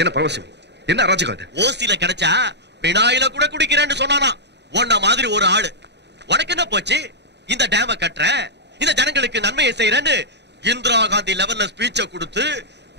என்ன பரவசியம், என்ன அராஜகம் இது? ஓசில கிடைச்சா பினாயில கூட குடிக்கிறேன்னு சொன்னானா. உன்ன மாதிரி ஒரு ஆளு. உனக்கு என்ன போச்சு? இந்த டேம கட்டுற, இந்த ஜனங்களுக்கு நன்மையை செய்யறேன்னு இந்திரா காந்தி லெவல்ல ஸ்பீச்ச கொடுத்து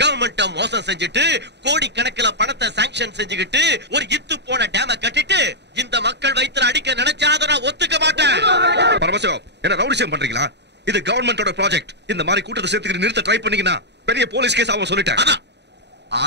கவர்மெண்ட்ட மோசம் செஞ்சுட்டு கோடி கணக்கில பணத்தை சாங்ஷன் செஞ்சுக்கிட்டு ஒரு இத்து போன டேம கட்டிட்டு இந்த மக்கள் வயித்துல அடிக்க நினைச்சா அதை நான் ஒத்துக்க மாட்டேன். பரமசிவம், என்ன ரவுடிசம் பண்றீங்களா? இது கவர்மெண்டோட ப்ராஜெக்ட். இந்த மாதிரி கூட்டத்தை சேர்த்துக்கிட்டு நிறுத்த ட்ரை பண்ணீங்கன்னா பெரிய போலீஸ் கேஸ் ஆகும் சொல்லிட்டேன்.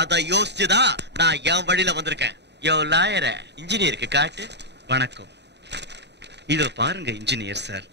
அதை யோசிச்சுதான் நான் என் வழியில வந்திருக்கேன். யோ லாயர, இன்ஜினியருக்கு காட்டு. வணக்கம். இதோ பாருங்க இன்ஜினியர் சார்,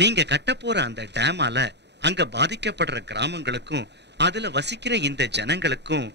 நீங்க கட்ட போற அந்த டேமால அங்க பாதிக்கப்படுற கிராமங்களுக்கும் அதுல வசிக்கிற இந்த ஜனங்களுக்கும்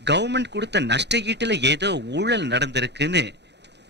கவர்மெண்ட் கொடுத்த நஷ்ட ஈட்டுல ஏதோ ஊழல் நடந்திருக்குன்னு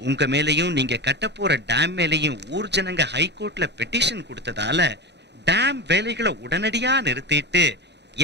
உங்க மேலையும் நீங்க கட்ட போற டேம் மேலையும் ஊர் ஜனங்க ஹைகோர்ட்ல பெட்டிஷன் கொடுத்ததால டேம் வேலைகளை உடனடியா நிறுத்திட்டு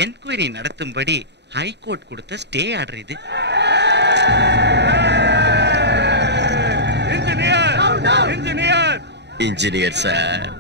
என்கொயரி நடத்தும்படி ஹைகோர்ட் கொடுத்த ஸ்டே ஆர்டர் இது. இன்ஜினியர் சார்,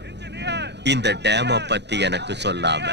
இந்த டேம பத்தி எனக்கு சொல்லாம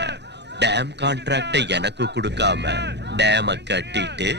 டேம் கான்ட்ராக்ட எனக்கு கொடுக்காம டேம கட்டிட்டு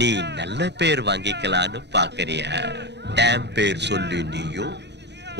நீ நல்ல பேர் வாங்கிக்கலான்னு பாக்குறிய? டேம் பேர் சொல்லி நீயும்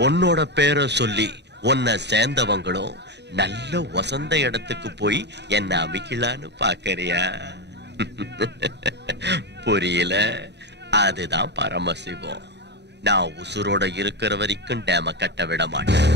உன்னோட பேரை சொல்லி உன்னை சேர்ந்தவங்களும் நல்ல வசந்த இடத்துக்கு போய் என்ன அமைக்கலான்னு பாக்குறியா? புரியல? அதுதான் பரமசிவம். நான் உசுரோட இருக்கிற வரைக்கும் டேம கட்ட விட மாட்டேன்.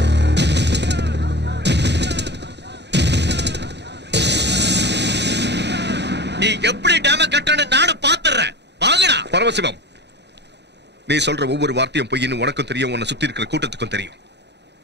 நீ எப்படி டேம கட்டன்னு நானும் பாத்துறேன். வாங்கடா. பரமசிவம், நீ சொல்ற ஒவ்வொரு வார்த்தையும் பொய்ன்னு உனக்கும் தெரியும், உன்னை சுத்தி இருக்கிற கூட்டத்துக்கும் தெரியும்.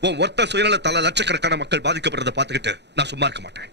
உன் ஒருத்த சுயநலத்தால லட்சக்கணக்கான மக்கள் பாதிக்கப்படுறதை பார்த்துக்கிட்டு நான் சும்மா இருக்க மாட்டேன்.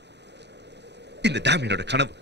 இந்த டேம் என்னோட கனவு.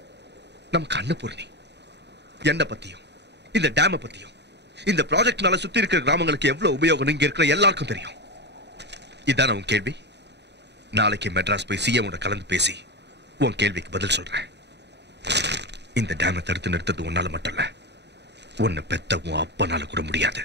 நமக்கு அன்னபூர்ணி. என்ன பத்தியும் இந்த டேம பத்தியும் இந்த ப்ராஜெக்ட்னால சுத்தி இருக்கிற கிராமங்களுக்கு எவ்வளவு உபயோகம் இங்க இருக்கிற எல்லாருக்கும் தெரியும். இதான உன் கேள்வி? நாளைக்கு மெட்ராஸ் போய் சிஎம் கலந்து பேசி உன் கேள்விக்கு பதில் சொல்றேன். இந்த டேமை தடுத்து நிறுத்தது உன்னால மட்டும் இல்ல, உன்னை பெத்த உன் அப்பனால கூட முடியாது.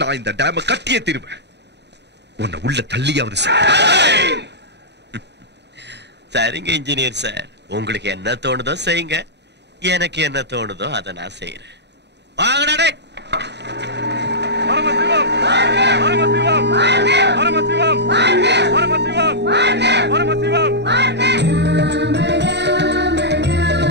நான் இந்த டேமை கட்டியே தீருவேன். உன்னை உள்ள தள்ளியாவது சரிங்க இன்ஜினியர் சார், உங்களுக்கு என்ன தோணுதோ செய்யுங்க. எனக்கு என்ன தோணுதோ அதை நான் செய்யறேன். வாங்கடா.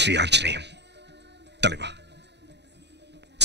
ஸ்ரீ ஆஞ்சநேயம் தலைவா,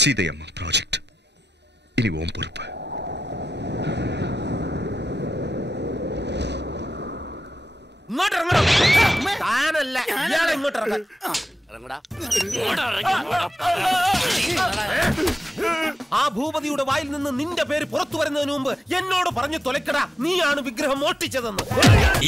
சீதையம்மா ப்ராஜெக்ட் இனி ஓம் பொறுப்பு. ആ ഭൂപതിയുടെ വായിൽ നിന്ന് നിന്റെ പേര് പുറത്തു വരുന്നതിന് മുമ്പ് എന്നോട് പറഞ്ഞു തൊലക്കടാ, നീയാണ് വിഗ്രഹം മോഷ്ടിച്ചതെന്ന്.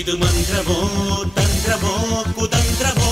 ഇത് മന്ത്രമോ തന്ത്രമോ കുതന്ത്രമോ